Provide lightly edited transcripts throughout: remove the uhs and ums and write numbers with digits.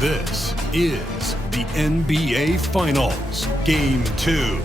This is the NBA Finals, Game 2.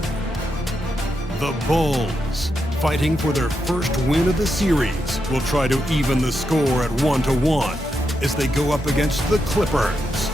The Bulls, fighting for their first win of the series, will try to even the score at 1-1 as they go up against the Clippers.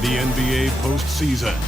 The NBA postseason,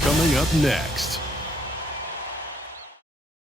coming up next.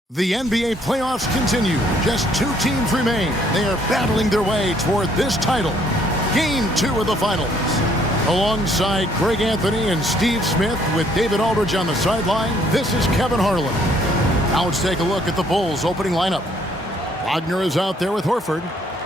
The NBA playoffs continue. Just 2 teams remain. They are battling their way toward this title. Game 2 of the finals. Alongside Greg Anthony and Steve Smith with David Aldridge on the sideline, this is Kevin Harlan. Now let's take a look at the Bulls' opening lineup. Wagner is out there with Horford.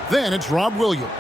Then it's Rob Williams.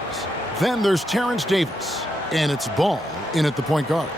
Then there's Terrence Davis. And it's Ball in at the point guard.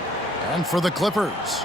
And for the Clippers,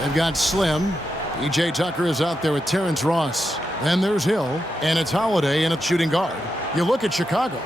they've got Slim. PJ Tucker is out there with Terrence Ross. Then there's Hill. And it's Holiday in at shooting guard. You look at Chicago.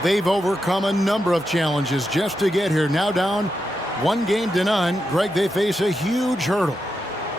They've overcome a number of challenges just to get here. Now down 1-0. Greg, they face a huge hurdle.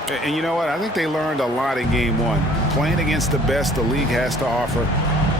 And you know what? I think they learned a lot in Game 1. Playing against the best the league has to offer,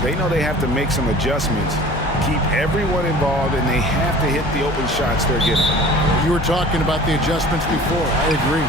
they know they have to make some adjustments, keep everyone involved, and they have to hit the open shots they're getting. You were talking about the adjustments before. I agree.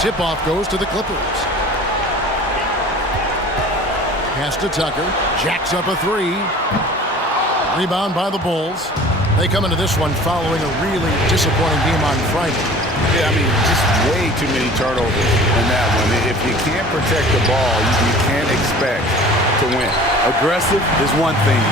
Tip-off goes to the Clippers. Pass to Tucker. Jacks up a 3. Rebound by the Bulls. They come into this one following a really disappointing game on Friday. Yeah, I mean, just way too many turnovers in that one. If you can't protect the ball, you can't expect to win. Aggressive is one thing.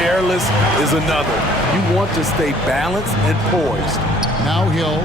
Careless is another. You want to stay balanced and poised. Now Hill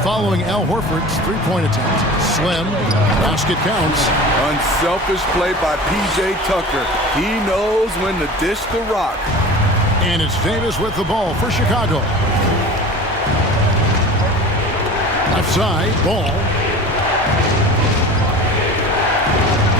following Al Horford's 3-point attempt. Slim. Basket counts. Unselfish play by P.J. Tucker. He knows when to dish the rock. And it's Davis with the ball for Chicago. Left side, Ball.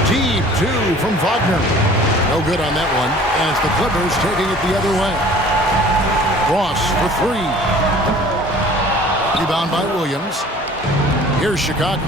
Deep 2 from Wagner. No good on that one. And it's the Clippers taking it the other way. Ross for 3. Rebound by Williams. Here's Chicago.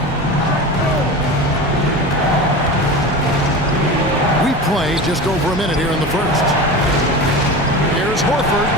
We play just over a minute here in the first. Here's Horford.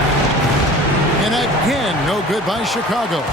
And again, no good by Chicago.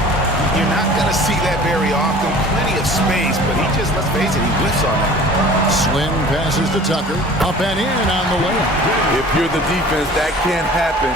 You're not going to see that very often. Plenty of space, but he just, let's face it, he whiffs on that. Slim passes to Tucker. Up and in on the layup. If you're the defense, that can't happen.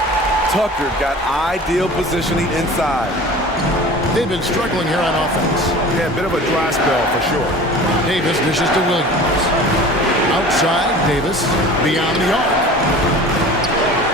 Tucker got ideal positioning inside. They've been struggling here on offense. Yeah, a bit of a dry spell for sure. Davis dishes to Williams. Outside, Davis beyond the arc.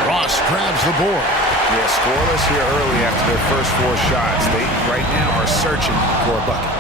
Ross grabs the board. Yeah, scoreless here early after their first 4 shots. They right now are searching for a bucket.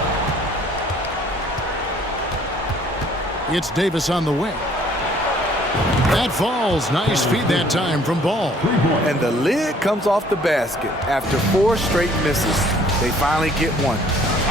It's Davis on the wing. That falls. Nice feed that time from Ball. And the lid comes off the basket. After 4 straight misses, they finally get one.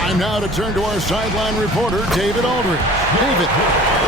Time now to turn to our sideline reporter, David Aldridge. David.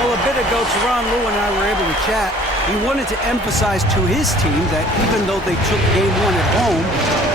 Well, a bit ago, Teron Lou and I were able to chat. He wanted to emphasize to his team that even though they took Game 1 at home,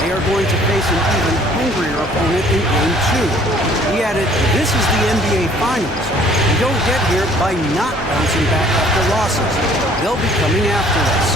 they are going to face an even hungrier opponent in Game 2. He added, this is the NBA Finals. You don't get here by not bouncing back after losses. They'll be coming after us.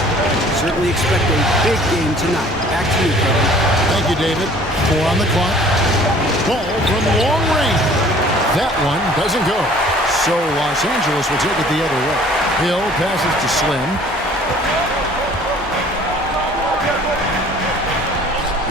Certainly expect a big game tonight. Back to you, Kevin. Thank you, David. 4 on the clock. Ball from long range. That one doesn't go. So Los Angeles will take it the other way. Hill passes to Slim.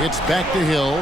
It's back to Hill.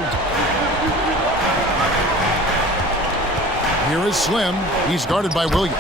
Here is Slim. He's guarded by Williams.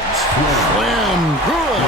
Slim, good.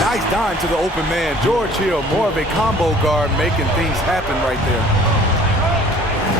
Nice dime to the open man. George Hill, more of a combo guard, making things happen right there.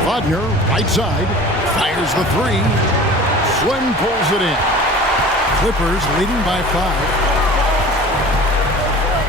Wagner, right side, fires the 3. Slim pulls it in. Clippers leading by 5.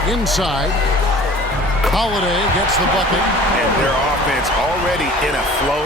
Inside. Holiday gets the bucket. And their offense already in a flow.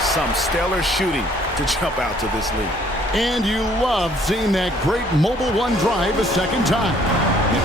Some stellar shooting to jump out to this lead. And you love seeing that great mobile 1 drive a second time.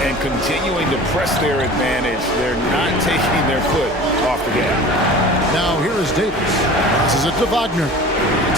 And continuing to press their advantage. They're not taking their foot off the gas. Now here is Davis. Passes it to Wagner.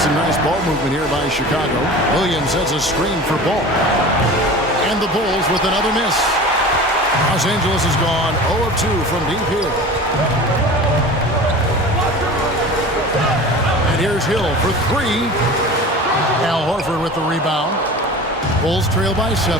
Some nice ball movement here by Chicago. Williams has a screen for Ball. And the Bulls with another miss. Los Angeles has gone 0 of 2 from deep here. And here's Hill for three. Al Horford with the rebound. Bulls trail by 7.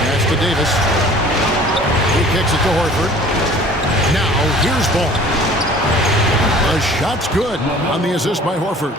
Pass to Davis. He kicks it to Horford. Now here's Ball. The shot's good on the assist by Horford.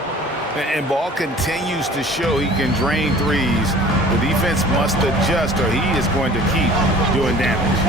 And Ball continues to show he can drain threes. The defense must adjust or he is going to keep doing damage.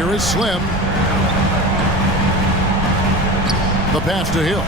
Here is Slim. The pass to Hill.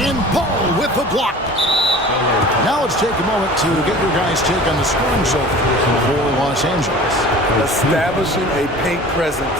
And Ball with the block. Now let's take a moment to get your guys' take on the scoring so far for Los Angeles. Establishing a paint presence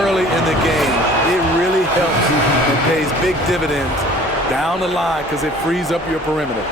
early in the game, it really helps and pays big dividends down the line because it frees up your perimeter.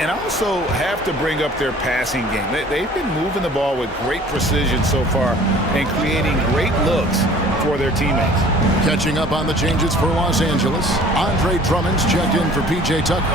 And I also have to bring up their passing game. They've been moving the ball with great precision so far and creating great looks for their teammates. Catching up on the changes for Los Angeles. Andre Drummond's checked in for P.J. Tucker.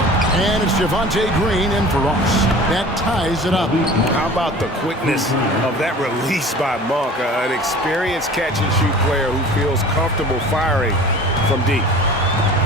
And it's Javonte Green in for Ross. That ties it up. How about the quickness of that release by Monk? An experienced catch-and-shoot player who feels comfortable firing from deep.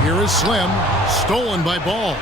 Here is Slim. Stolen by Ball.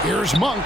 Here's Monk.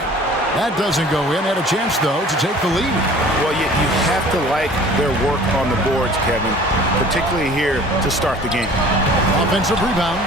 That doesn't go in. Had a chance, though, to take the lead. Well, you have to like their work on the boards, Kevin, particularly here to start the game. Offensive rebound.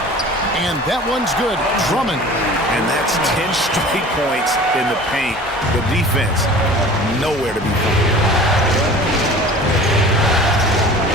And that one's good. Drummond. And that's 10 straight points in the paint. The defense, nowhere to be found.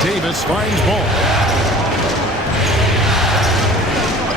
Davis finds Ball.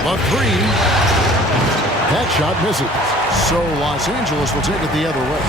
A three. That shot misses. So Los Angeles will take it the other way.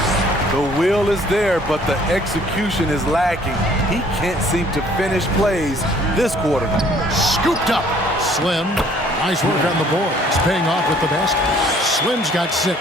The will is there, but the execution is lacking. He can't seem to finish plays this quarter. Scooped up. Slim. Nice work on the boards. Paying off with the basket. Slim's got 6.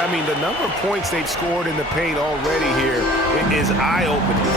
I mean, the number of points they've scored in the paint already here is eye-opening.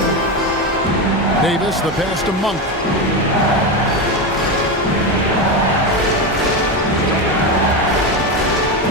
Davis, the pass to Monk.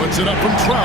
Puts it up from 12.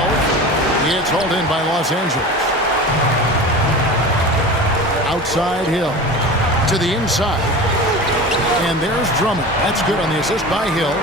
It's hauled in by Los Angeles. Outside Hill. To the inside. And there's Drummond. That's good on the assist by Hill.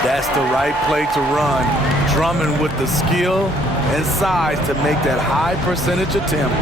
That's the right play to run. Drummond with the skill and size to make that high percentage attempt.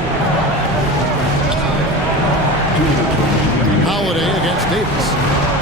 Holiday against Davis.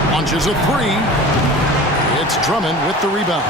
Launches a 3. It's Drummond with the rebound.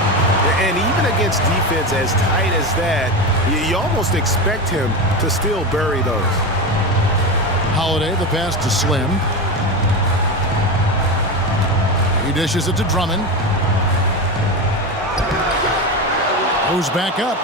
And even against defense as tight as that, you almost expect him to still bury those. Holiday, the pass to Slim. He dishes it to Drummond. Goes back up.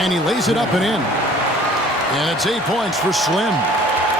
And he lays it up and in. And it's 8 points for Slim.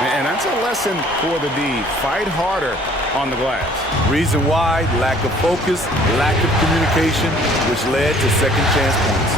And that's a lesson for the D. Fight harder on the glass. Reason why, lack of focus, lack of communication, which led to second chance points.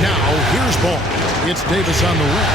Now, here's Ball. It's Davis on the wing.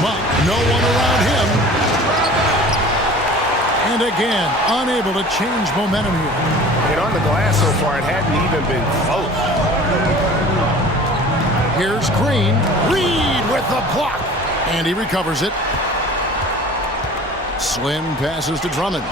Monk, no one around him. And again, unable to change momentum here. And on the glass so far, it hadn't even been close. Here's Green. Reed with the block. And he recovers it. Slim passes to Drummond.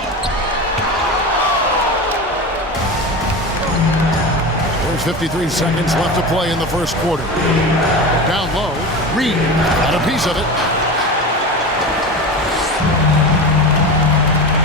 There's 53 seconds left to play in the first quarter. Down low. Reed got a piece of it.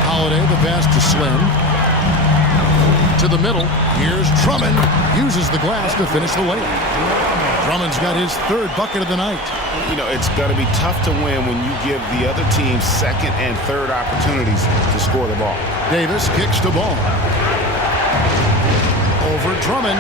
Holiday, the pass to Slim. To the middle. Here's Drummond. Uses the glass to finish the layup. Drummond's got his 3rd bucket of the night. You know, it's going to be tough to win when you give the other team 2nd and 3rd opportunities to score the ball. Davis kicks to Ball. Over Drummond.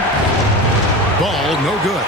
Ball no good.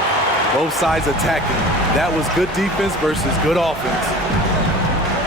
Both sides attacking. That was good defense versus good offense.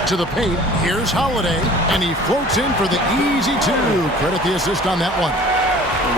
To the paint. Here's Holiday. And he floats in for the easy 2. Credit the assist on that one.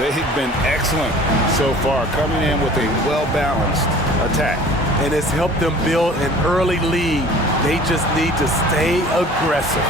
They've been excellent so far, coming in with a well-balanced attack. And it's helped them build an early lead. They just need to stay aggressive.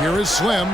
Here is Slim.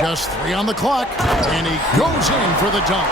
Just 3 on the clock. And he goes in for the dunk.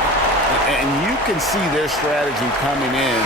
And you can see their strategy coming in.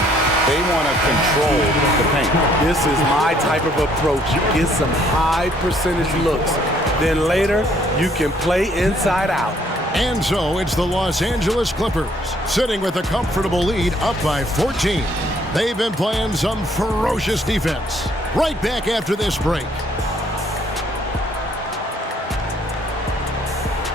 They want to control the paint. This is my type of approach. You get some high percentage looks. Then later, you can play inside out. And so it's the Los Angeles Clippers sitting with a comfortable lead up by 14. They've been playing some ferocious defense. Right back after this break.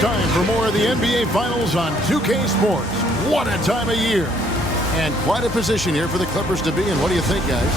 Time for more of the NBA Finals on 2K Sports. What a time of year. And quite a position here for the Clippers to be in. What do you think, guys?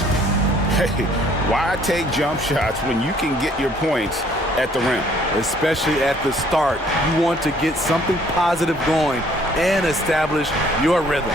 Hey, why take jump shots when you can get your points at the rim? Especially at the start. You want to get something positive going and establish your rhythm.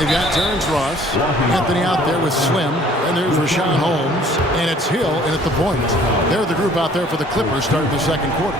They've got Terrence Ross, Anthony out there with Slim, and there's Rashawn Holmes, and it's Hill in at the point. They're the group out there for the Clippers starting the second quarter.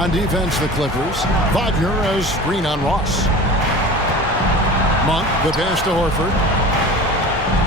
On defense, the Clippers. Wagner has screen on Ross. Monk, the pass to Horford.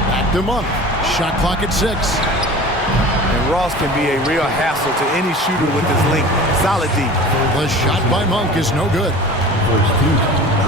Back to Monk. Shot clock at 6. And Ross can be a real hassle to any shooter with his length. Solid D. The shot by Monk is no good.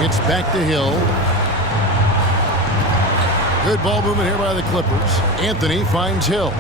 It's back to Hill. Good ball movement here by the Clippers. Anthony finds Hill.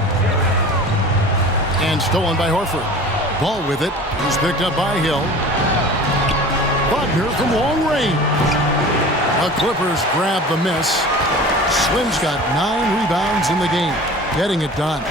And stolen by Horford. Ball with it. He's picked up by Hill. Wagner from long range. The Clippers grab the miss. Slim's got 9 rebounds in the game. Getting it done.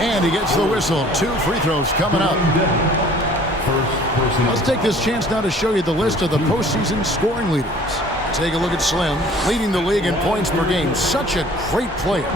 And he gets the whistle. 2 free throws coming up. Let's take this chance now to show you the list of the postseason scoring leaders. Take a look at Slim, leading the league in points per game. Such a great player.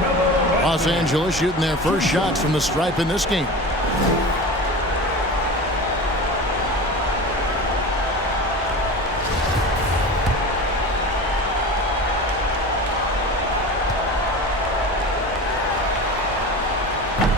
Los Angeles shooting their first shots from the stripe in this game.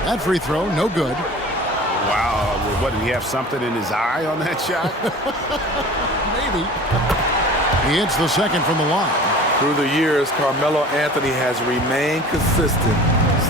That free throw, no good. Wow, what, did he have something in his eye on that shot? Maybe. He hits the second from the line. Through the years, Carmelo Anthony has remained consistent,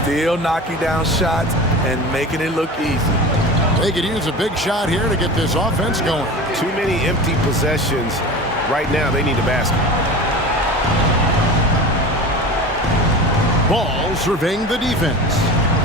still knocking down shots and making it look easy. They could use a big shot here to get this offense going. Too many empty possessions. Right now, they need a basket. Ball surveying the defense.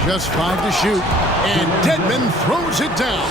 Just 5 to shoot, and Dedmon throws it down.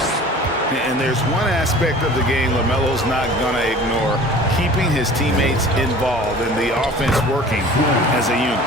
And there's one aspect of the game LaMelo's not going to ignore, keeping his teammates involved and the offense working as a unit.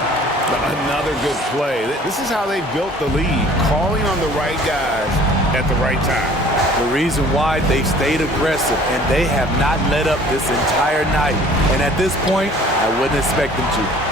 Another good play. This is how they built the lead, calling on the right guys at the right time. The reason why they stayed aggressive, and they have not let up this entire night. And at this point, I wouldn't expect them to.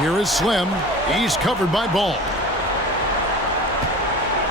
Here is Slim. He's covered by Ball.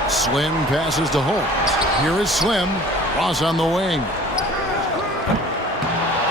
Slim passes to Holmes. Here is Slim. Ross on the wing.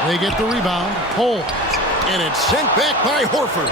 They get the rebound. Holmes. And it's sent back by Horford.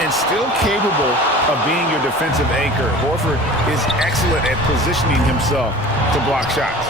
And still capable of being your defensive anchor. Horford is excellent at positioning himself to block shots.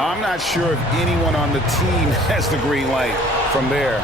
I'm not sure if anyone on the team has the green light from there.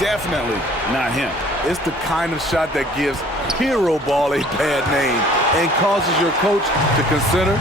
Definitely not him. It's the kind of shot that gives hero ball a bad name and causes your coach to consider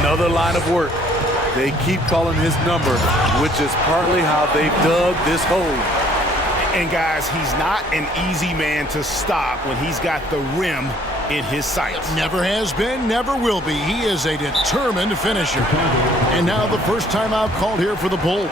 another line of work. They keep calling his number, which is partly how they dug this hole. And guys, he's not an easy man to stop when he's got the rim in his sights. Never has been, never will be. He is a determined finisher. And now the first timeout called here for the Bulls.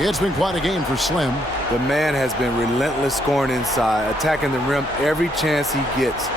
It's been quite a game for Slim. The man has been relentless scoring inside, attacking the rim every chance he gets.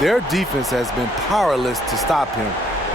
Their defense has been powerless to stop him.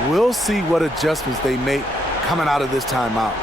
We'll see what adjustments they make coming out of this timeout.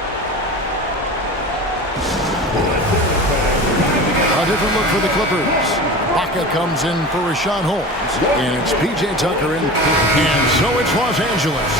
A different look for the Clippers. Baca comes in for Rashawn Holmes. And it's P.J. Tucker in. And so it's Los Angeles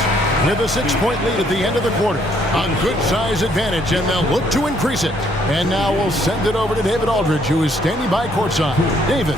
with a 6-point lead at the end of the quarter. A good size advantage, and they'll look to increase it. And now we'll send it over to David Aldridge, who is standing by courtside. David.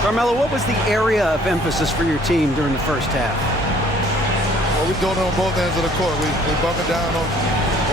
Carmelo, what was the area of emphasis for your team during the first half? Well, we're doing it on both ends of the court. We're bumping down on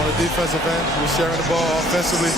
the defensive end. We're sharing the ball offensively,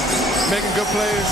making good plays,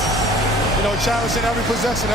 challenging every possession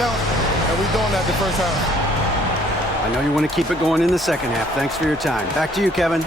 count, and we're doing that the first half. I know you want to keep it going in the second half. Thanks for your time. Back to you, Kevin.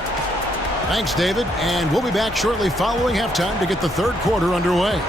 Thanks, David. And we'll be back shortly following halftime to get the third quarter underway.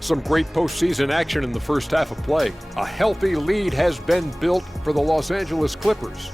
Some great postseason action in the first half of play. A healthy lead has been built for the Los Angeles Clippers.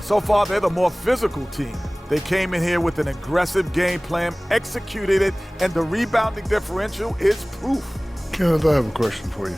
So far, they're the more physical team. They came in here with an aggressive game plan, executed it, and the rebounding differential is proof. Kenneth, I have a question for you.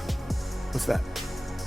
What's that?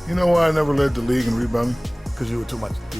You know why I never led the league in rebounding? Because you were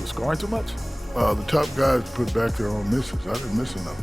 scoring too much? The top guys put back their own misses. I didn't miss enough.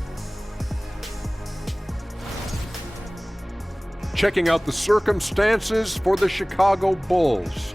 Checking out the circumstances for the Chicago Bulls.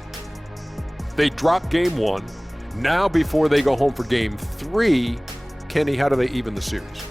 They drop game 1. Now before they go home for game 3, Kenny, how do they even the series?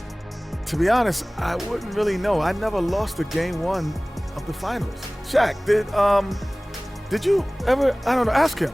To be honest, I wouldn't really know. I never lost a game 1 of the finals. Shaq, did you ever, ask him.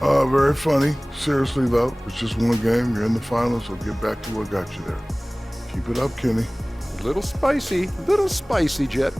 Very funny. Seriously though, it's just one game. You're in the finals, so get back to what got you there. Keep it up, Kenny. Little spicy, Jet.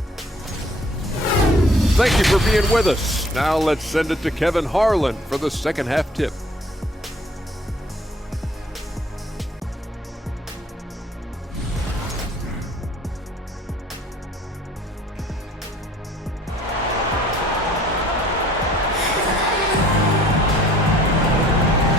Thank you for being with us. Now let's send it to Kevin Harlan for the second half tip.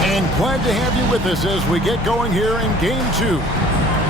And glad to have you with us as we get going here in Game 2.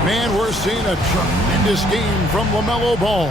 Man, we're seeing a tremendous game from LaMelo Ball.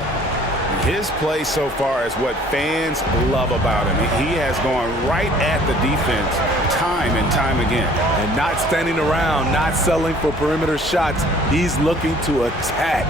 His play so far is what fans love about him. He has gone right at the defense time and time again. And not standing around, not settling for perimeter shots. He's looking to attack.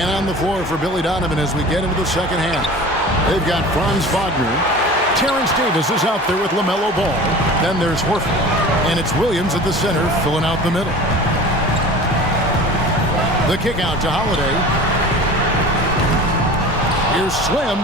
And on the floor for Billy Donovan as we get into the second half. They've got Franz Wagner. Terrence Davis is out there with LaMelo Ball. Then there's Horford. And it's Williams at the center filling out the middle. The kick out to Holiday. Here's Slim.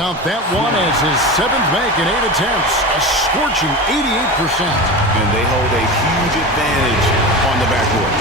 Count that one as his 7th make in 8 attempts. A scorching 88%. And they hold a huge advantage on the backcourt.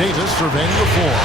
Davis surveying the floor.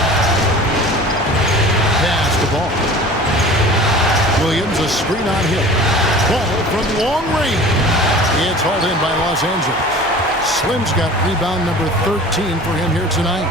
Pass the ball. Williams a screen on him. Ball from long range. It's hauled in by Los Angeles. Slim's got rebound number 13 for him here tonight.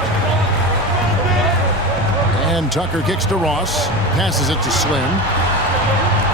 And Tucker kicks to Ross. Passes it to Slim.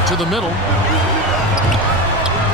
To the middle.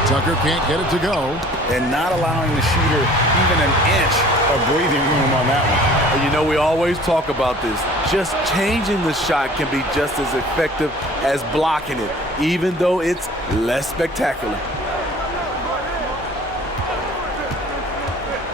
Tucker can't get it to go. And not allowing the shooter even an inch of breathing room on that one. And you know, we always talk about this. Just changing the shot can be just as effective as blocking it, even though it's less spectacular.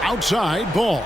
Outside ball.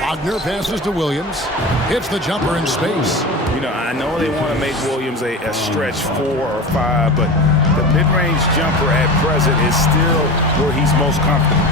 Wagner passes to Williams. Hits the jumper in space. I know they want to make Williams a stretch 4 or 5, but the mid-range jumper at present is still where he's most comfortable.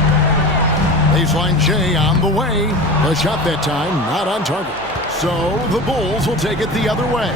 Baseline J on the way. The shot that time not on target. So the Bulls will take it the other way.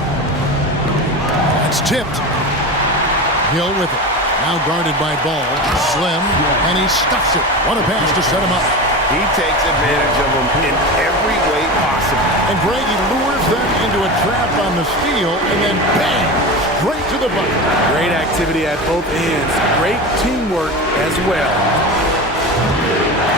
That's tipped. Hill with it. Now guarded by Ball. Slim, and he stuffs it. What a pass to set him up. He takes advantage of them in every way possible. And Brady lures them into a trap on the steal, and then bang, straight to the bucket. Great activity at both ends. Great teamwork as well.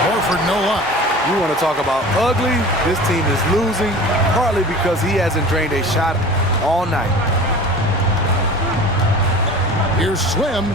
Horford no luck. You want to talk about ugly? This team is losing, partly because he hasn't drained a shot all night. Here's Slim.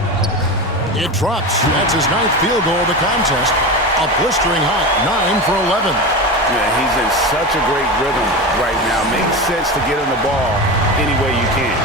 It drops. That's his 9th field goal of the contest. A blistering hot 9 for 11. Yeah, he's in such a great rhythm right now. Makes sense to get him the ball any way you can.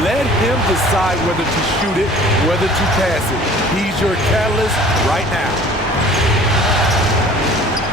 Let him decide whether to shoot it, whether to pass it. He's your catalyst right now.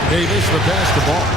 Davis the pass the ball.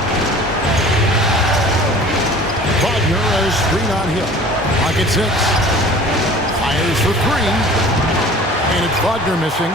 Wagner a screen on him. Pocket 6. Fires for 3. And it's Wagner missing.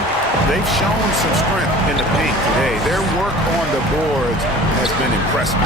They've shown some strength in the paint today. Their work on the boards has been impressive.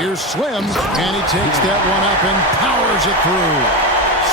Here's Slim, and he takes that one up and powers it through.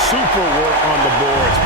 Super work on the boards.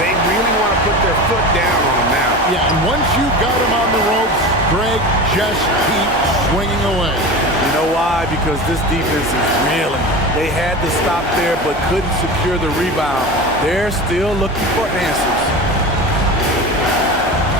They really want to put their foot down on them now. Yeah, and once you've got him on the ropes, Greg, just keep swinging away. You know why? Because this defense is reeling. They had to stop there but couldn't secure the rebound. They're still looking for answers.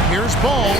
Here's Ball.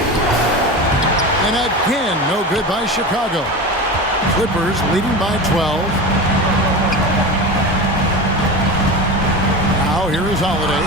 And again, no good by Chicago. Clippers leading by 12. Now here is Holiday.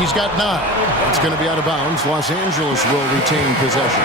He's got 9. It's going to be out of bounds. Los Angeles will retain possession.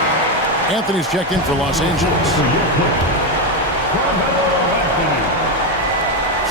Anthony's checked in for Los Angeles.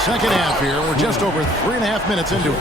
Second half here. We're just over 3.5 minutes into it.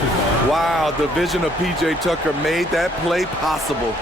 Wow, the vision of P.J. Tucker made that play possible.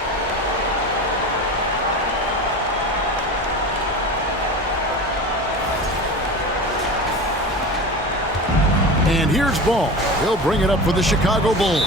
And here's Ball. He'll bring it up for the Chicago Bulls.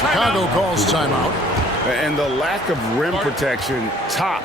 Chicago calls timeout. And the lack of rim protection, top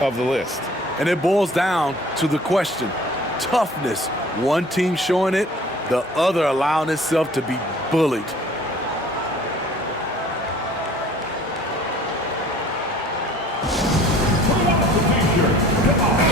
of the list. And it boils down to the question. Toughness. One team showing it, the other allowing itself to be bullied.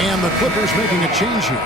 And the Clippers making a change here.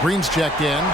Green's checked in.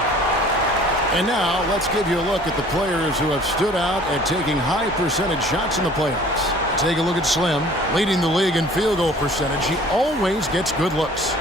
And now let's give you a look at the players who have stood out at taking high percentage shots in the playoffs. Take a look at Slim, leading the league in field goal percentage. He always gets good looks.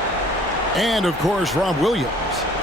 And, of course, Rob Williams.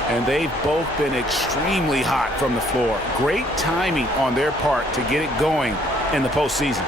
And they've both been extremely hot from the floor. Great timing on their part to get it going in the postseason.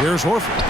Here's Horford.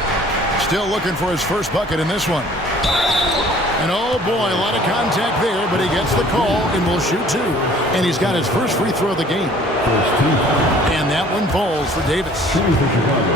Still looking for his first bucket in this one. And oh boy, a lot of contact there, but he gets the call and will shoot 2. And he's got his first free throw of the game. And that one falls for Davis. Here's for Chicago,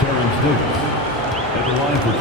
Terrence Davis at the line for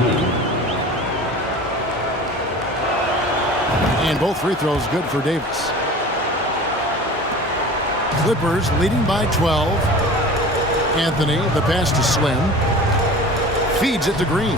2. And both free throws good for Davis. Clippers leading by 12. Anthony, the pass to Slim. Feeds it to Green.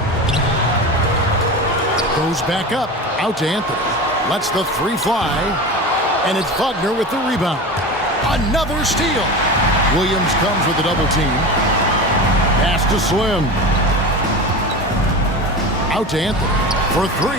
Goes back up. Out to Anthony. Lets the 3 fly. And it's Wagner with the rebound. Another steal. Williams comes with a double team. Pass to Slim. Out to Anthony for 3.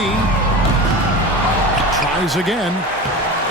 Tries again.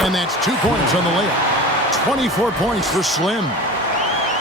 And that's 2 points on the layup. 24 points for Slim.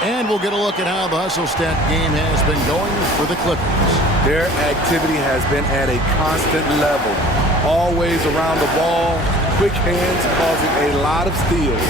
And we'll get a look at how the hustle stat game has been going for the Clippers. Their activity has been at a constant level. Always around the ball, quick hands causing a lot of steals.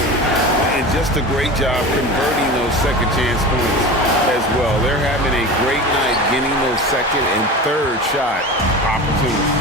And just a great job converting those second chance points as well. They're having a great night getting those second and third shot opportunities.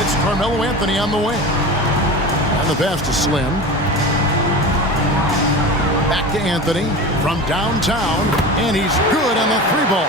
It's Carmelo Anthony on the wing. And the pass to Slim. Back to Anthony from downtown, and he's good on the 3-ball.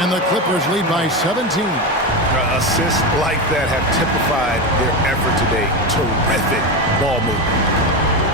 And the Clippers lead by 17. Assists like that have typified their effort today. Terrific ball movement.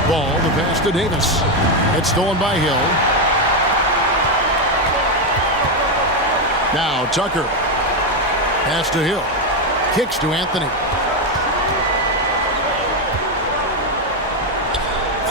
Ball, the pass to Davis. It's stolen by Hill. Now Tucker. Pass to Hill. Kicks to Anthony.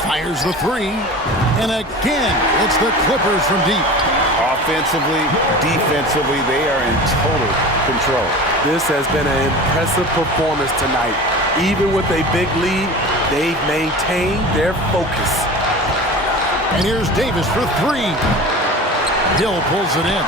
Fires the 3. And again, it's the Clippers from deep. Offensively, defensively, they are in total control. This has been an impressive performance tonight. Even with a big lead, they've maintained their focus. And here's Davis for 3. Hill pulls it in.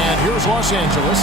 And here's Los Angeles.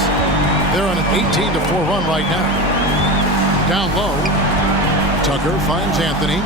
They're on an 18-4 run right now. Down low, Tucker finds Anthony.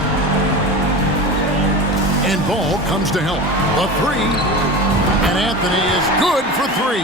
And ball comes to help. The 3. And Anthony is good for 3.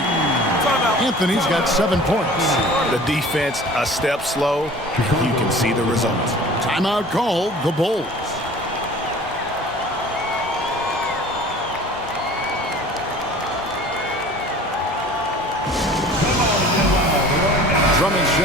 Anthony's got 7 points. The defense a step slow. You can see the results. Timeout called the Bulls.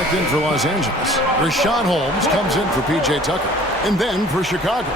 checked in for Los Angeles. Rashawn Holmes comes in for P.J. Tucker. And then for Chicago,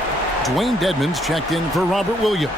Dwayne Dedmon's checked in for Robert Williams.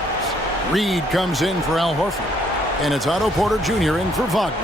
Reed comes in for Al Horford. And it's Otto Porter Jr. in for Wagner.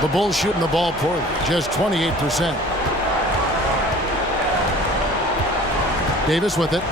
The Bulls shooting the ball poorly, just 28%. Davis with it.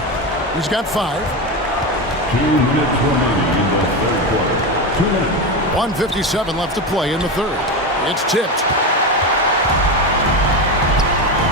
He's got 5. 2 minutes remaining in the third quarter. 2 minutes. 1:57 left to play in the third. It's tipped.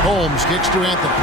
Holmes kicks to Anthony.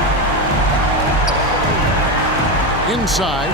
Inside.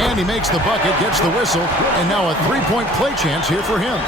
And he makes the bucket, gets the whistle, and now a three-point play chance here for him.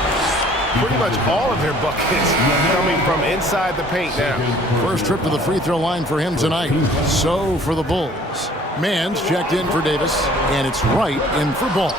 Pretty much all of their buckets coming from inside the paint now. First trip to the free throw line for him tonight. So for the Bulls. Mann's checked in for Davis, and it's Wright in for Ball.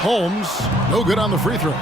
Holmes, no good on the free throw.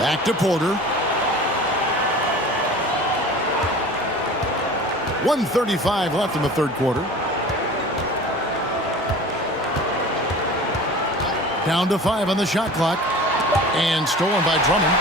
Back to Porter. 1:35 left in the third quarter. Down to 5 on the shot clock. And stolen by Drummond.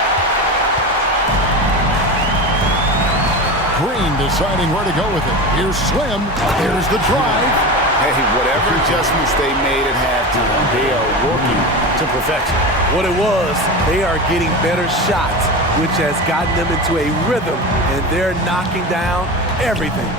Green deciding where to go with it. Here's Slim. Here's the drive. Hey, whatever adjustments they made at halftime, they are working to perfection. What it was, they are getting better shots, which has gotten them into a rhythm, and they're knocking down everything.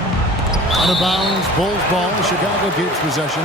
Out of bounds, Bulls ball. Chicago keeps possession.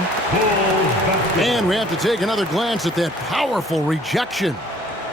And we have to take another glance at that powerful rejection.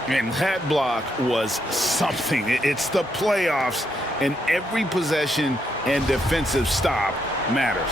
And that block was something. It's the playoffs, and every possession and defensive stop matters.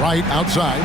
Right outside.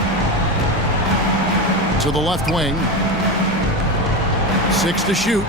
To the left wing. 6 to shoot.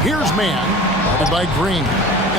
Here's Mann, guarded by Green.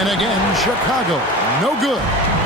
And again, Chicago, no good.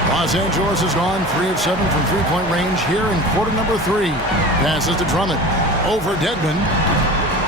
Los Angeles has gone 3 of 7 from three-point range here in quarter number 3. Passes to Drummond. Over Dedmon.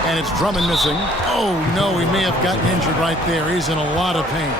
And it's Drummond missing. Oh, no, he may have gotten injured right there. He's in a lot of pain.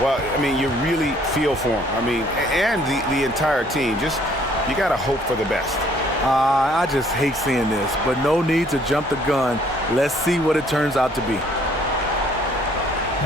Well, I mean, you really feel for him. I mean, and the entire team. Just, you got to hope for the best. I just hate seeing this, but no need to jump the gun. Let's see what it turns out to be.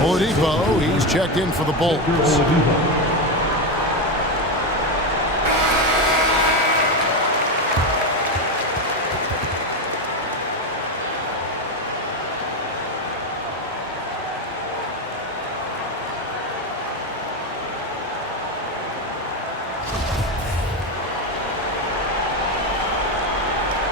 Oladipo, he's checked in for the Bulls.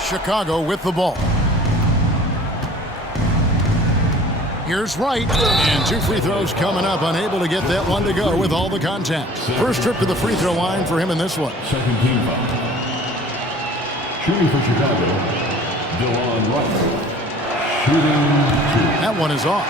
Chicago with the ball. Here's Wright, and 2 free throws coming up, unable to get that one to go with all the contact. First trip to the free throw line for him in this one. Second team foul. Shooting for Chicago, DeLon Wright. Shooting 2. That one is off.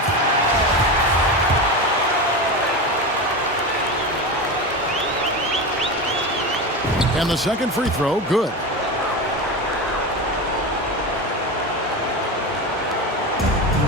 And the second free throw, good.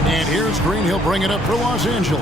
And here's Green. He'll bring it up for Los Angeles.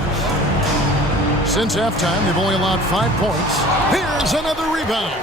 Since halftime, they've only allowed 5 points. Here's another rebound.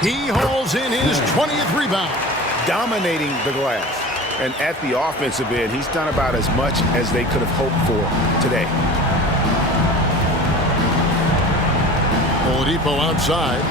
He holds in his 20th rebound. Dominating the glass. And at the offensive end, he's done about as much as they could have hoped for today. Oladipo outside.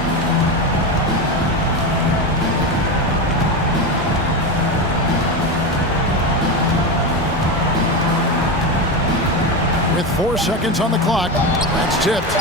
With 4 seconds on the clock, that's tipped.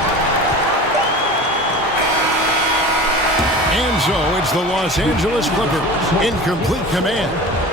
And so it's the Los Angeles Clippers in complete command.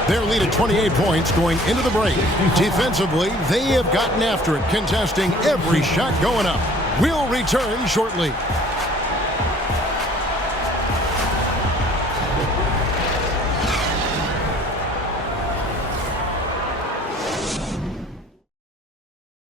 Their lead at 28 points going into the break. Defensively, they have gotten after it, contesting every shot going up. We'll return shortly.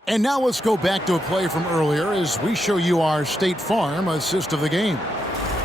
And now let's go back to a play from earlier as we show you our State Farm assist of the game.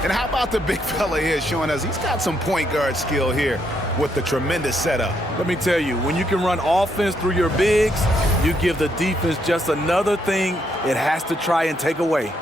And how about the big fella here showing us he's got some point guard skill here. with the tremendous setup. Let me tell you, when you can run offense through your bigs, you give the defense just another thing it has to try and take away.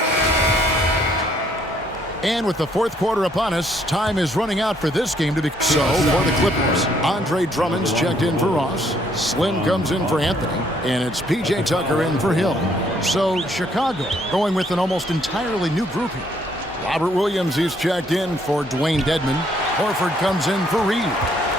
And with the fourth quarter upon us, time is running out for this game to be. So for the Clippers, Andre Drummond's checked in for Ross. Slim comes in for Anthony. And it's P.J. Tucker in for Hill. So Chicago going with an almost entirely new group here. Robert Williams is checked in for Dwayne Dedmon. Horford comes in for Reed.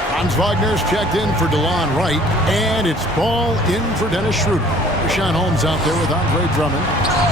Franz Wagner's checked in for DeLon Wright. And it's Ball in for Dennis Schroeder. Rashawn Holmes out there with Andre Drummond.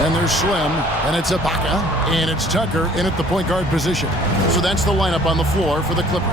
Then there's Slim, and it's Ibaka, and it's Tucker in at the point guard position. So that's the lineup on the floor for the Clippers.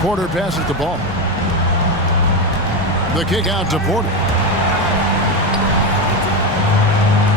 Porter passes the ball. The kick out to Porter.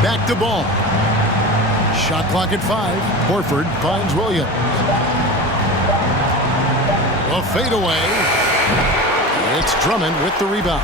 Back to Ball. Shot clock at 5. Horford finds Williams. A fadeaway. It's Drummond with the rebound.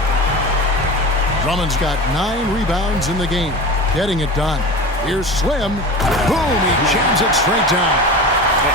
Drummond's got 9 rebounds in the game. Getting it done. Here's Slim. Boom! He jams it straight down.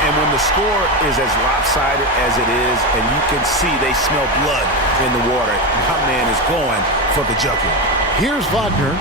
And when the score is as lopsided as it is, and you can see they smell blood in the water, my man is going for the jugular. Here's Wagner.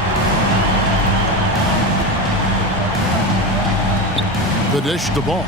The dish to Ball.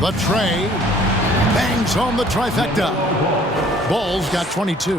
The tray bangs home the trifecta. Ball's got 22.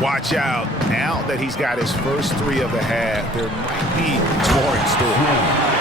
Watch out. Now that he's got his first 3 of the half, there might be more in store.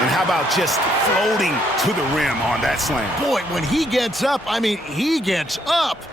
And how about just floating to the rim on that slam? Boy, when he gets up, I mean, he gets up.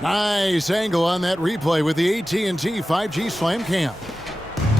Nice angle on that replay with the AT&T 5G Slam Cam.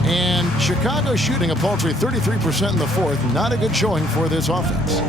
And Chicago shooting a paltry 33% in the fourth. Not a good showing for this offense.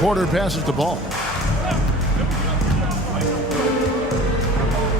Porter passes the ball.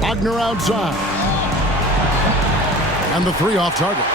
Wagner outside. And the 3 off target.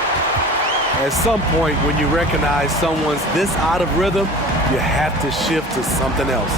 At some point, when you recognize someone's this out of rhythm, you have to shift to something else.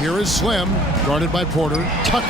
Here is Slim, guarded by Porter. Tucker.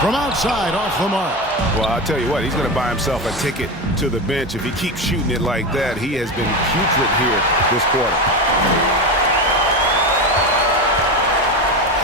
From outside, off the mark. Well, I'll tell you what, he's going to buy himself a ticket to the bench. If he keeps shooting it like that, he has been putrid here this quarter.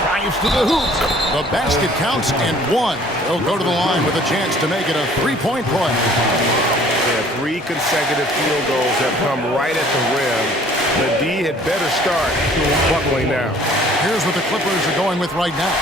Drives to the hoop. The basket counts and 1. He'll go to the line with a chance to make it a 3-point play. Yeah, 3 consecutive field goals have come right at the rim. The D had better start buckling down. Here's what the Clippers are going with right now.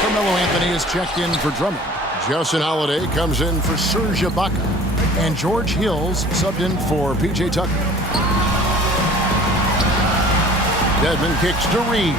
Carmelo Anthony is checked in for Drummond. Justin Holiday comes in for Serge Ibaka. And George Hill's subbed in for P.J. Tucker. Dedmon kicks to Reed.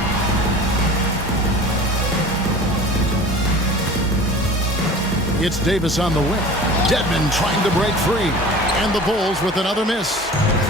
It's Davis on the wing. Dedmon trying to break free. And the Bulls with another miss.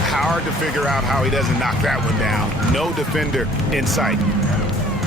Hard to figure out how he doesn't knock that one down. No defender in sight.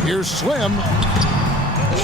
Here's Slim.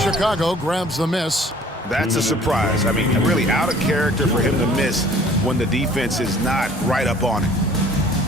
Chicago grabs the miss. That's a surprise. I mean, really out of character for him to miss when the defense is not right up on it.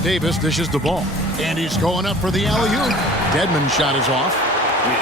Davis dishes the ball. And he's going up for the alley-oop. Dedmon shot is off.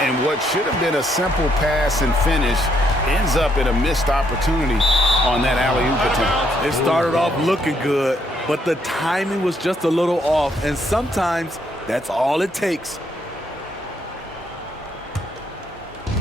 And what should have been a simple pass and finish ends up in a missed opportunity on that alley-oop attempt. It started off looking good, but the timing was just a little off. And sometimes that's all it takes.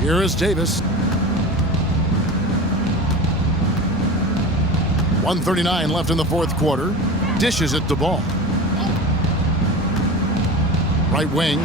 Here is Davis. 1:39 left in the fourth quarter. Dishes it to Ball. Right wing.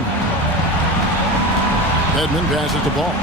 Dedmon passes the ball.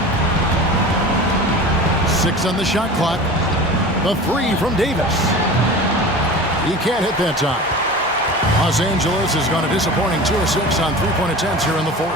6 on the shot clock. The 3 from Davis. He can't hit that time. Los Angeles has gone a disappointing 2 of 6 on 3-point attempts here in the fourth.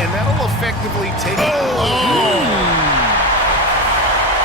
And that'll effectively take...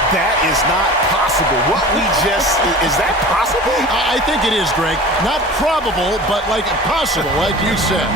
That is not possible. What we just... Is that possible? I think it is, Greg. Not probable, but like possible, like you said.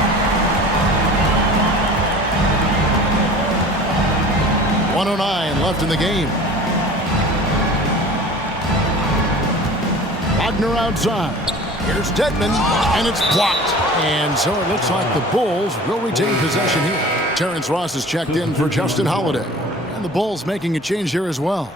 1:09 left in the game. Wagner outside. Here's Dedmon, and it's blocked. And so it looks like the Bulls will retain possession here. Terrence Ross is checked in for Justin Holiday. And the Bulls making a change here as well.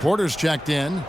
Porter's checked in.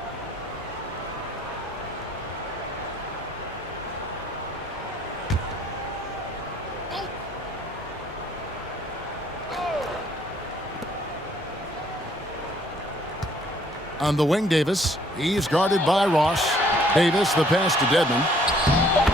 On the wing, Davis. He's guarded by Ross. Davis, the pass to Dedmon.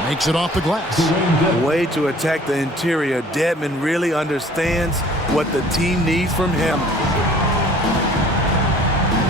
Makes it off the glass. Way to attack the interior. Dedmon really understands what the team needs from him.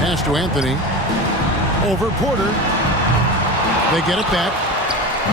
Pass to Anthony. Over Porter. They get it back.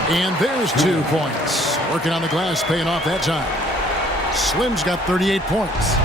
And there's 2 points. Working on the glass, paying off that time. Slim's got 38 points.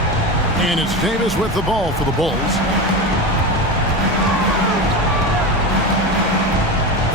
And it's Davis with the ball for the Bulls.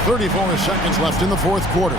34 seconds left in the fourth quarter.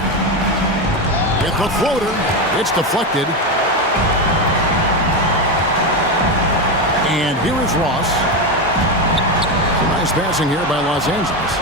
With the floater, it's deflected. And here is Ross. Nice passing here by Los Angeles.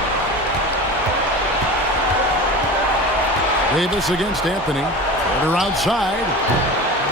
Davis against Anthony. Porter outside.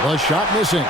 The shot missing.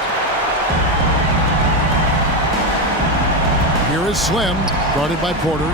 Here is Slim, guarded by Porter.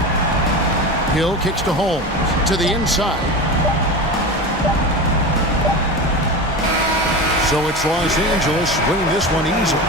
Hill kicks to Holmes. To the inside. So it's Los Angeles winning this one easily.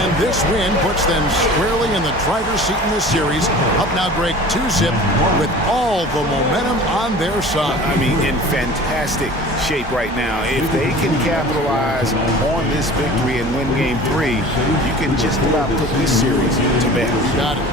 And this win puts them squarely in the driver's seat in this series. Up now, Greg, 2-zip with all the momentum on their side. I mean, in fantastic shape right now. If they can capitalize on this victory and win game 3, you can just about put this series to bed. Got it.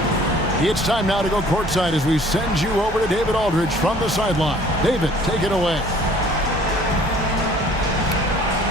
It's time now to go courtside as we send you over to David Aldridge from the sideline. David, take it away.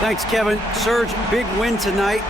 Thanks, Kevin. Serge, big win tonight.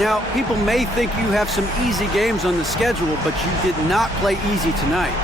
Now, people may think you have some easy games on the schedule, but you did not play easy tonight.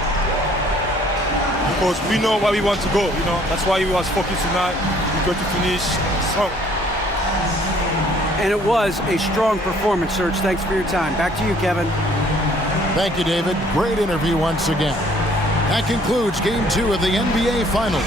Because we know where we want to go, you know. That's why we was focused tonight. We got to finish strong. And it was a strong performance, Serge. Thanks for your time. Back to you, Kevin. Thank you, David. Great interview once again. That concludes Game 2 of the NBA Finals.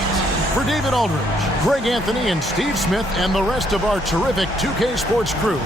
For David Aldridge, Greg Anthony, and Steve Smith, and the rest of our terrific 2K Sports crew,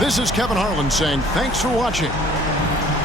this is Kevin Harlan saying thanks for watching.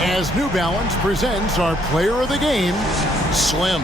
As New Balance presents our player of the game, Slim.